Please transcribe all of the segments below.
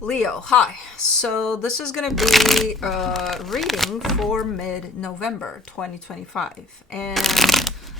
Leo, hi. So this is going to be a reading for mid-November 2025. And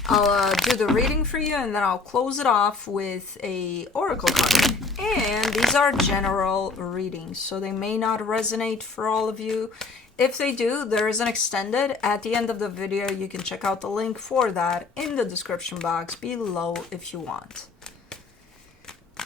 I'll do the reading for you and then I'll close it off with a oracle card. And these are general readings, so they may not resonate for all of you. If they do, there is an extended at the end of the video. You can check out the link for that in the description box below if you want.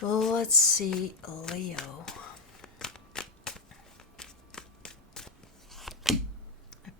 Let's see, Leo.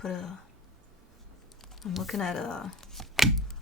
I'm looking at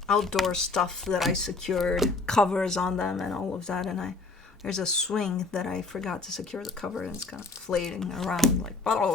outdoor stuff that I secured, covers on them and all of that, and there's a swing that I forgot to secure the cover and it's kind of floating around like okay.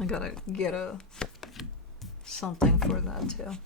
I gotta get something for that too.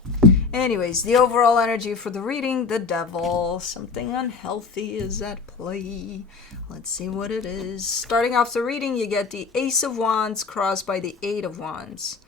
Anyways, the overall energy for the reading, the devil, something unhealthy is at play. Let's see what it is. Starting off the reading, you get the Ace of Wands crossed by the Eight of Wands.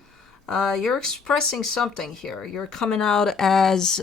You're expressing something here. You're coming out as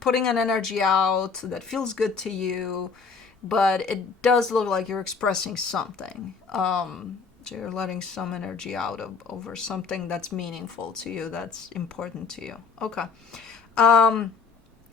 putting an energy out that feels good to you, but it does look like you're expressing something. So you're letting some energy out over something that's meaningful to you, that's important to you. Okay.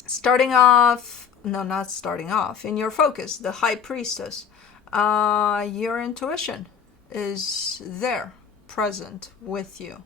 Starting off, no, not starting off, in your focus, the High Priestess. Your intuition is there, present with you.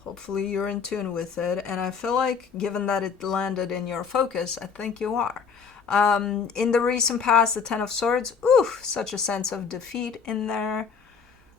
Hopefully you're in tune with it. And I feel like, given that it landed in your focus, I think you are. In the recent past, the Ten of Swords, such a sense of defeat in there.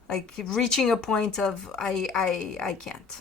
Like reaching a point of, I can't,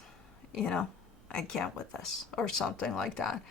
I can't with this, or something like that.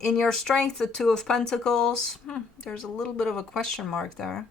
In your strength, the Two of Pentacles, there's a little bit of a question mark there.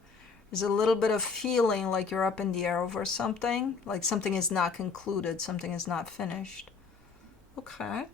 There's a little bit of feeling like you're up in the air over something, like something is not concluded, something is not finished. Okay.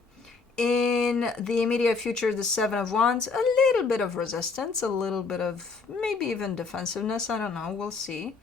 In the immediate future, the Seven of Wands, a little bit of resistance, a little bit of maybe even defensiveness, I don't know, we'll see.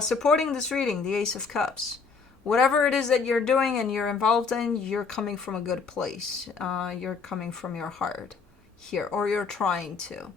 Supporting this reading, the Ace of Cups. Whatever it is that you're doing and you're involved in, you're coming from a good place. You're coming from your heart here, or you're trying to.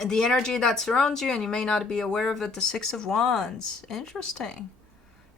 The energy that surrounds you, and you may not be aware of it, the Six of Wands. Interesting.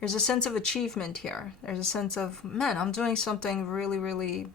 There's a sense of achievement here. There's a sense of, man, I'm doing something really, really,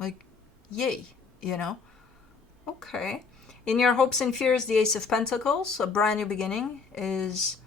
like, yay, Okay. In your hopes and fears, the Ace of Pentacles, a brand new beginning, is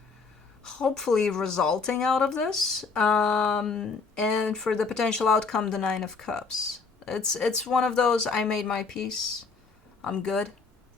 hopefully resulting out of this. And for the potential outcome, the Nine of Cups. It's one of those, I made my peace. I'm good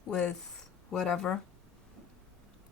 with whatever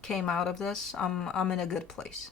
came out of this. I'm in a good place,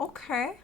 Okay.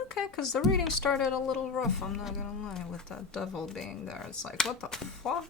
Okay, because the reading started a little rough, I'm not gonna lie, with that devil being there. It's like, what the fuck?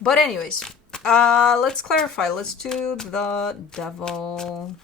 But anyways, let's clarify. Let's do the devil.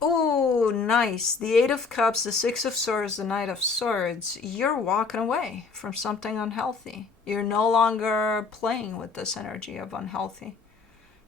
Oh, nice. The Eight of Cups, the Six of Swords, the Knight of Swords. You're walking away from something unhealthy. You're no longer playing with this energy of unhealthy.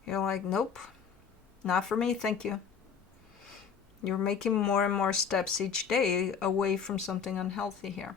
You're like, nope, not for me, thank you. You're making more and more steps each day away from something unhealthy here.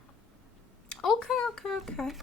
Okay.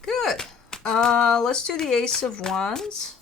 Good. Let's do the Ace of Wands.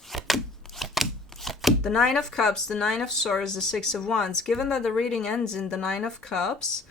The Nine of Cups, the Nine of Swords, the Six of Wands. Given that the reading ends in the Nine of Cups,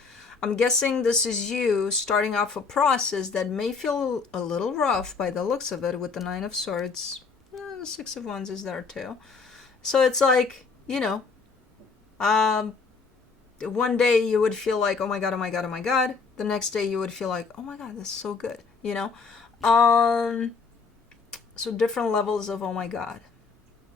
I'm guessing this is you starting off a process that may feel a little rough by the looks of it with the Nine of Swords. The Six of Wands is there too. So it's like, one day you would feel like, oh my god, oh my god, oh my god. The next day you would feel like, oh my god, this is so good, So different levels of oh my god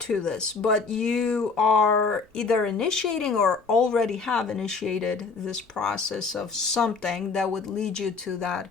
to this. But you are either initiating or already have initiated this process of something that would lead you to that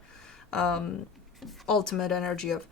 ultimate energy of,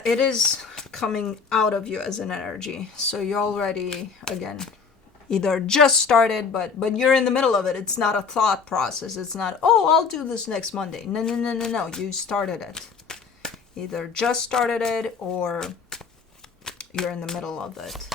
it is coming out of you as an energy. So you already, again, either just started, but you're in the middle of it. It's not a thought process. It's not, I'll do this next Monday. No. You started it. Either just started it or you're in the middle of it.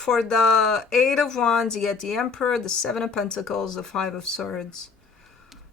For the Eight of Wands, you get the Emperor, the Seven of Pentacles, the Five of Swords.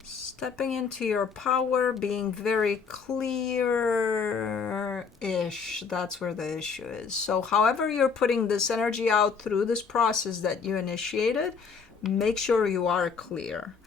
Stepping into your power, being very clear-ish. That's where the issue is. So however you're putting this energy out through this process that you initiated, make sure you are clear.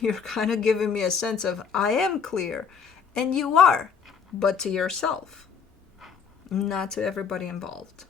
You're kind of giving me a sense of, I am clear. And you are, but to yourself, not to everybody involved.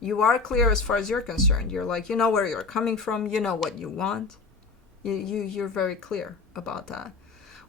You are clear as far as you're concerned. You're like, you know where you're coming from. You know what you want. You're very clear about that.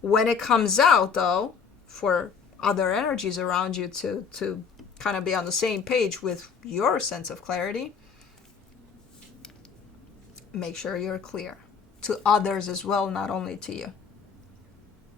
When it comes out, though, for other energies around you to kind of be on the same page with your sense of clarity, make sure you're clear to others as well, not only to you.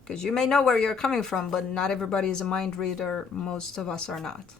Because you may know where you're coming from, but not everybody is a mind reader. Most of us are not.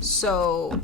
So,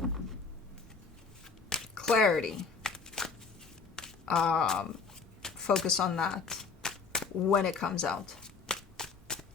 clarity. Focus on that when it comes out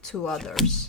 to others.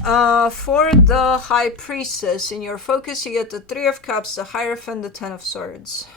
For the High Priestess, in your focus, you get the Three of Cups, the Hierophant, the Ten of Swords.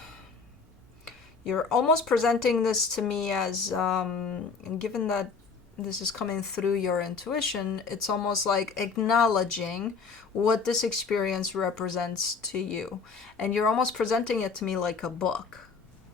You're almost presenting this to me as, and given that this is coming through your intuition, it's almost like acknowledging what this experience represents to you. And you're almost presenting it to me like a book.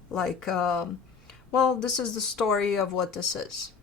Like, well, this is the story of what this is,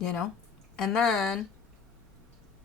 you know? And then,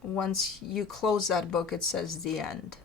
once you close that book, it says the end.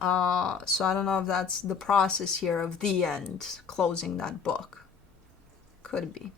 So I don't know if that's the process here of the end, closing that book. Could be.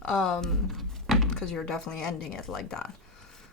Because you're definitely ending it like that,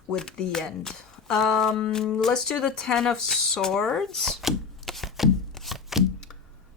with the end. Let's do the Ten of Swords.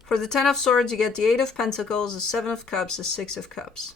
For the Ten of Swords, you get the Eight of Pentacles, the Seven of Cups, the Six of Cups.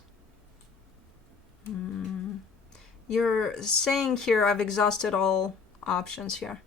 You're saying here, I've exhausted all options here.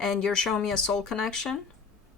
And you're showing me a soul connection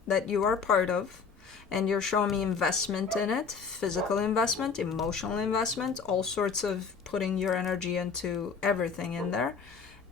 that you are part of. And you're showing me investment in it, physical investment, emotional investment, all sorts of putting your energy into everything in there.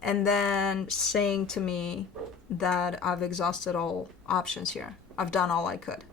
And then saying to me that I've exhausted all options here. I've done all I could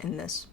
in this.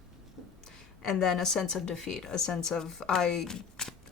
And then a sense of defeat, a sense of I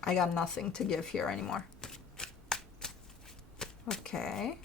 got nothing to give here anymore. Okay.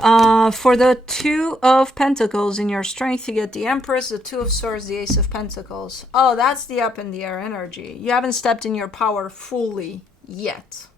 For the Two of Pentacles, in your strength, you get the Empress, the Two of Swords, the Ace of Pentacles. Oh, that's the up in the air energy. You haven't stepped in your power fully yet.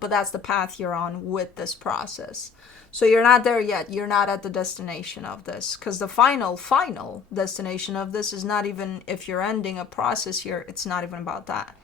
But that's the path you're on with this process. So you're not there yet. You're not at the destination of this. Because the final destination of this is not even, if you're ending a process here, it's not even about that.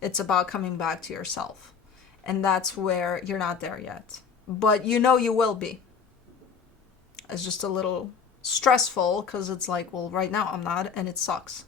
It's about coming back to yourself. And that's where you're not there yet. But you know you will be. It's just a little stressful because it's like, well, right now I'm not, and it sucks.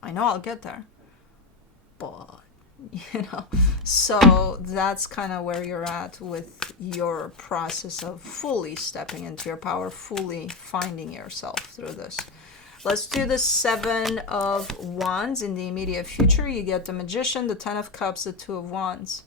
I know I'll get there. But, you know, so that's kind of where you're at with your process of fully stepping into your power, fully finding yourself through this. Let's do the Seven of Wands. In the immediate future, you get the Magician, the Ten of Cups, the Two of Wands.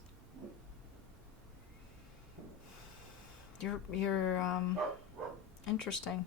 You're interesting.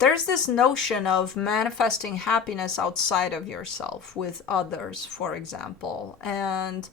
There's this notion of manifesting happiness outside of yourself with others, for example. And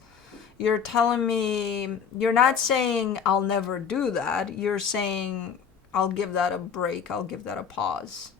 you're telling me, you're not saying I'll never do that. You're saying I'll give that a break. I'll give that a pause.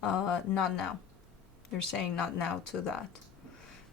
Not now. You're saying not now to that.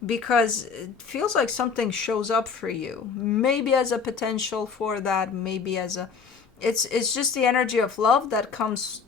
Because it feels like something shows up for you. Maybe as a potential for that. Maybe as a... It's just the energy of love that comes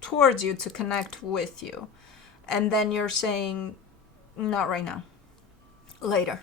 towards you to connect with you. And then you're saying, not right now. Later.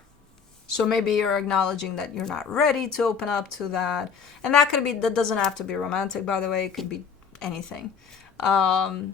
So maybe you're acknowledging that you're not ready to open up to that. And that could be... That doesn't have to be romantic, by the way. It could be anything. But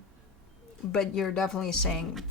you're definitely saying,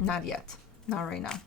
not yet. Not right now.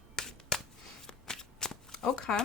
Okay.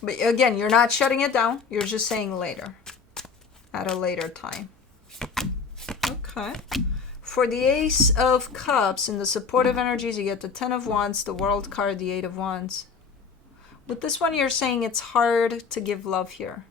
But again, you're not shutting it down. You're just saying later. At a later time. Okay. For the Ace of Cups, in the supportive energies, you get the Ten of Wands, the World card, the Eight of Wands. With this one, you're saying it's hard to give love here.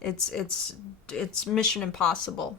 It's mission impossible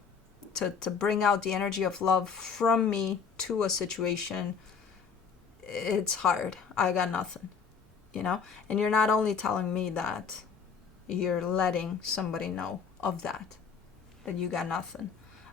to bring out the energy of love from me to a situation. It's hard. I got nothing, you know? And you're not only telling me that, you're letting somebody know of that you got nothing.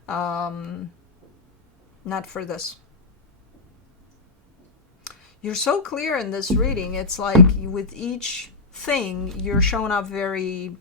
Not for this. You're so clear in this reading. It's like with each thing, you're showing up very,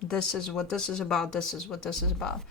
this is what this is about, this is what this is about.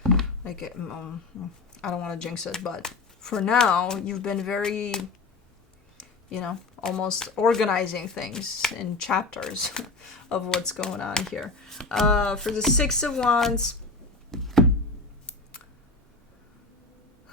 Like, I don't want to jinx it, but for now, you've been very, almost organizing things in chapters of what's going on here. For the Six of Wands,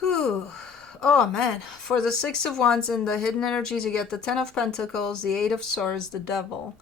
oh man, for the Six of Wands and the hidden energies, you get the Ten of Pentacles, the Eight of Swords, the Devil.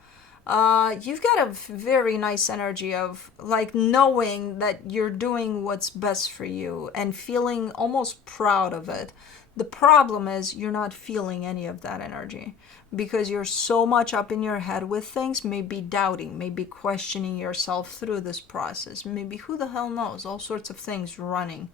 You've got a very nice energy of like knowing that you're doing what's best for you and feeling almost proud of it. The problem is you're not feeling any of that energy because you're so much up in your head with things, maybe doubting, maybe questioning yourself through this process. Maybe who the hell knows, all sorts of things running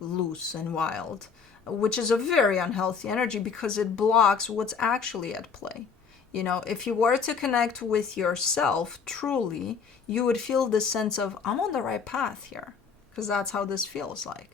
loose and wild, which is a very unhealthy energy because it blocks what's actually at play. If you were to connect with yourself truly, you would feel this sense of, I'm on the right path here, because that's how this feels like.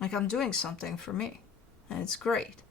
Like I'm doing something for me, and it's great.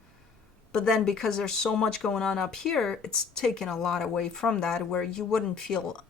But then because there's so much going on up here, it's taken a lot away from that, where you wouldn't feel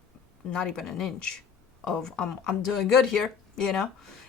not even an inch of, I'm doing good here,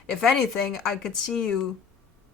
If anything, I could see you,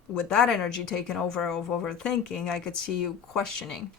with that energy taken over of overthinking, I could see you questioning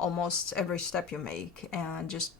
almost every step you make, and just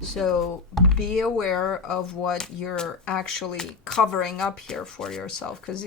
so be aware of what you're actually covering up here for yourself, because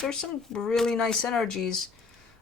there's some really nice energies.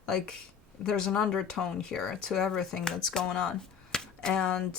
Like there's an undertone here to everything that's going on, and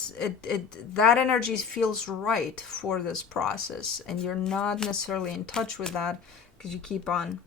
that energy feels right for this process, and you're not necessarily in touch with that because you keep on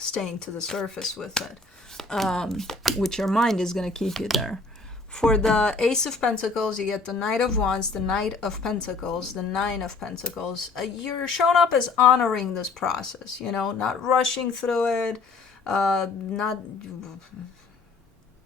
staying to the surface with it, which your mind is going to keep you there. For the Ace of Pentacles, you get the Knight of Wands, the Knight of Pentacles, the Nine of Pentacles. You're showing up as honoring this process, not rushing through it, not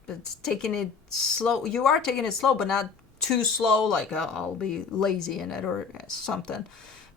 it's taking it slow. You are taking it slow, but not too slow, like I'll be lazy in it or something.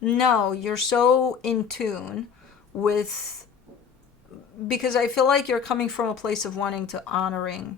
No, you're so in tune with, because I feel like you're coming from a place of wanting to honoring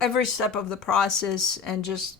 every step of the process and just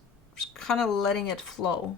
kind of letting it flow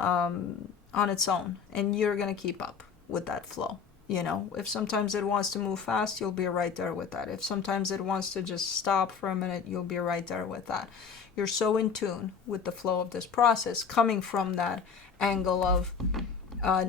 on its own. And you're going to keep up with that flow. If sometimes it wants to move fast, you'll be right there with that. If sometimes it wants to just stop for a minute, you'll be right there with that. You're so in tune with the flow of this process, coming from that angle of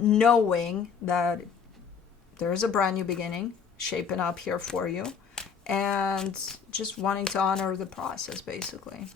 knowing that there is a brand new beginning shaping up here for you, and just wanting to honor the process, basically.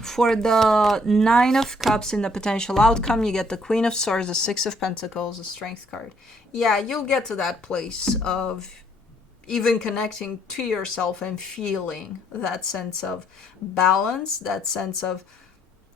For the Nine of Cups in the potential outcome, you get the Queen of Swords, the Six of Pentacles, the Strength card. Yeah, you'll get to that place of even connecting to yourself and feeling that sense of balance, that sense of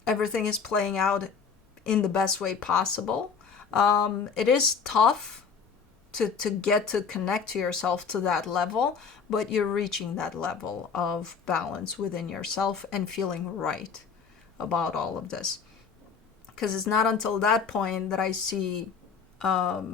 everything is playing out in the best way possible. It is tough to get to connect to yourself to that level, but you're reaching that level of balance within yourself and feeling right about all of this. Because it's not until that point that I see a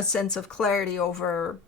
sense of clarity over,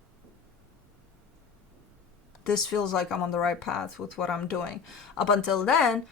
this feels like I'm on the right path with what I'm doing. Up until then,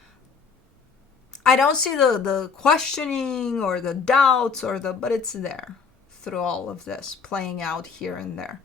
I don't see the questioning or the doubts but it's there through all of this playing out here and there,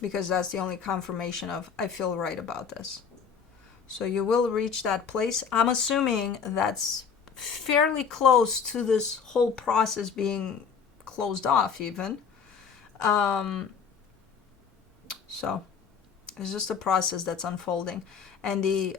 because that's the only confirmation of I feel right about this. So you will reach that place. I'm assuming that's fairly close to this whole process being closed off even. So it's just a process that's unfolding. And the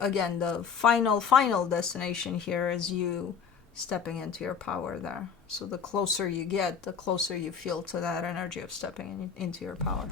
final destination here is you stepping into your power there. So the closer you get, the closer you feel to that energy of stepping into your power.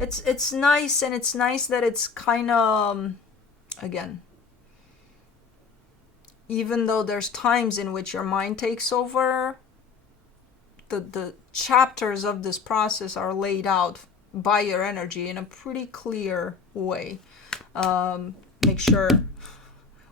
It's nice, and it's nice that it's kind of, again, even though there's times in which your mind takes over, the chapters of this process are laid out by your energy in a pretty clear way. Make sure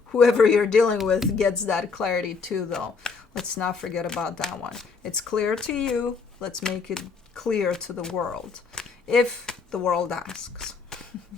whoever you're dealing with gets that clarity too, though. Let's not forget about that one. It's clear to you. Let's make it clear to the world, if the world asks.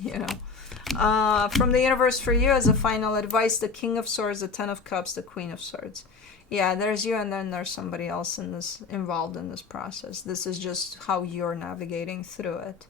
You know. From the universe for you as a final advice, the King of Swords, the Ten of Cups, the Queen of Swords. Yeah, there's you, and then there's somebody else involved in this process. This is just how you're navigating through it.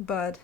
But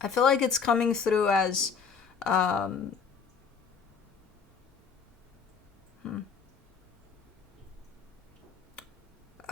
I feel like it's coming through as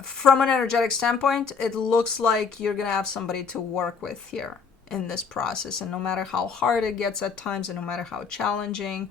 from an energetic standpoint, it looks like you're going to have somebody to work with here in this process. And no matter how hard it gets at times, and no matter how challenging,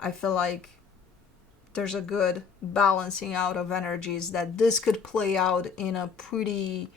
I feel like there's a good balancing out of energies that this could play out in a pretty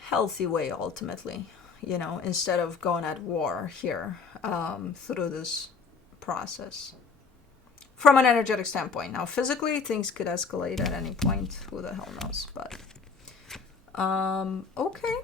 healthy way ultimately, you know, instead of going at war here through this process. From an energetic standpoint. Now, physically, things could escalate at any point. Who the hell knows? But, okay.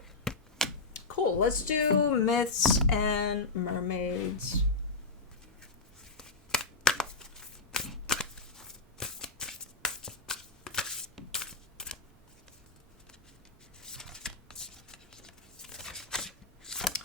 Cool. Let's do myths and mermaids.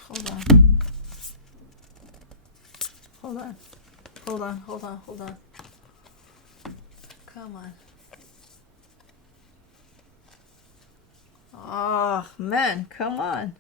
Hold on. Hold on. Hold on, hold on, hold on. Come on. Oh, man, come on.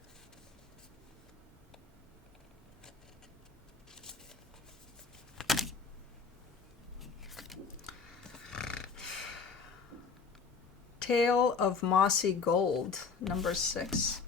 Tale of Mossy Gold, number 6.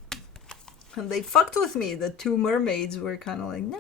And they fucked with me. The two mermaids were kind of like, no,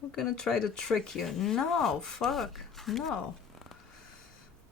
we're gonna try to trick you. No, fuck, no.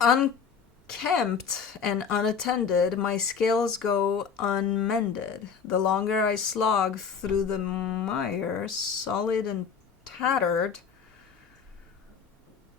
Unkempt and unattended, my scales go unmended. The longer I slog through the mire, solid and tattered,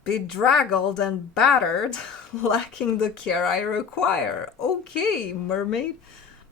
bedraggled and battered, lacking the care I require. Okay, mermaid.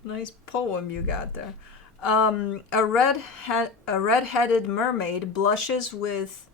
Nice poem you got there. A red-headed mermaid blushes with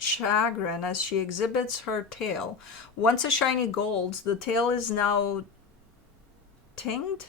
chagrin as she exhibits her tail. Once a shiny gold, the tail is now tinged?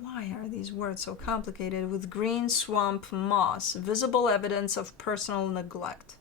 Why are these words so complicated? With green swamp moss, visible evidence of personal neglect.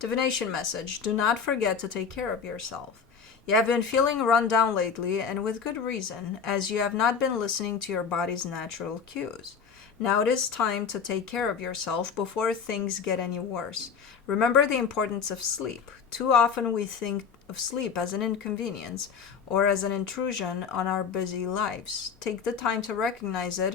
Divination message: do not forget to take care of yourself. You have been feeling run down lately, and with good reason, as you have not been listening to your body's natural cues. Now it is time to take care of yourself before things get any worse. Remember the importance of sleep. Too often we think of sleep as an inconvenience or as an intrusion on our busy lives. Take the time to recognize it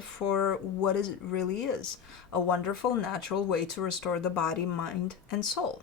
for what it really is, a wonderful natural way to restore the body, mind, and soul.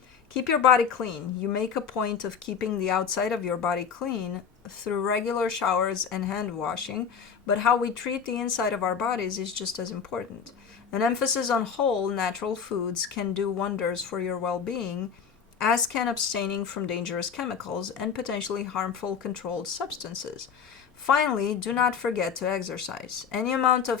Keep your body clean. You make a point of keeping the outside of your body clean through regular showers and hand washing, but how we treat the inside of our bodies is just as important. An emphasis on whole, natural foods can do wonders for your well-being, as can abstaining from dangerous chemicals and potentially harmful controlled substances. Finally, do not forget to exercise. Any amount of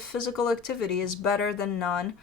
physical activity is better than none,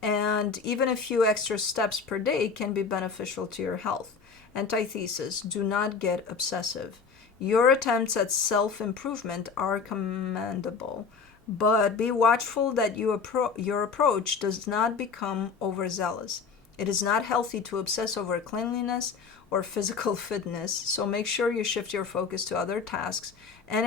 and even a few extra steps per day can be beneficial to your health. Antithesis: do not get obsessive. Your attempts at self-improvement are commendable, but be watchful that your approach does not become overzealous. It is not healthy to obsess over cleanliness or physical fitness, so make sure you shift your focus to other tasks and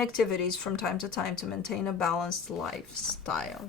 activities from time to time to maintain a balanced lifestyle.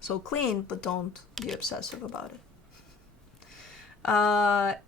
So clean, but don't be obsessive about it.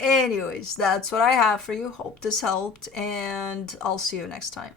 Anyways, that's what I have for you. Hope this helped, and I'll see you next time.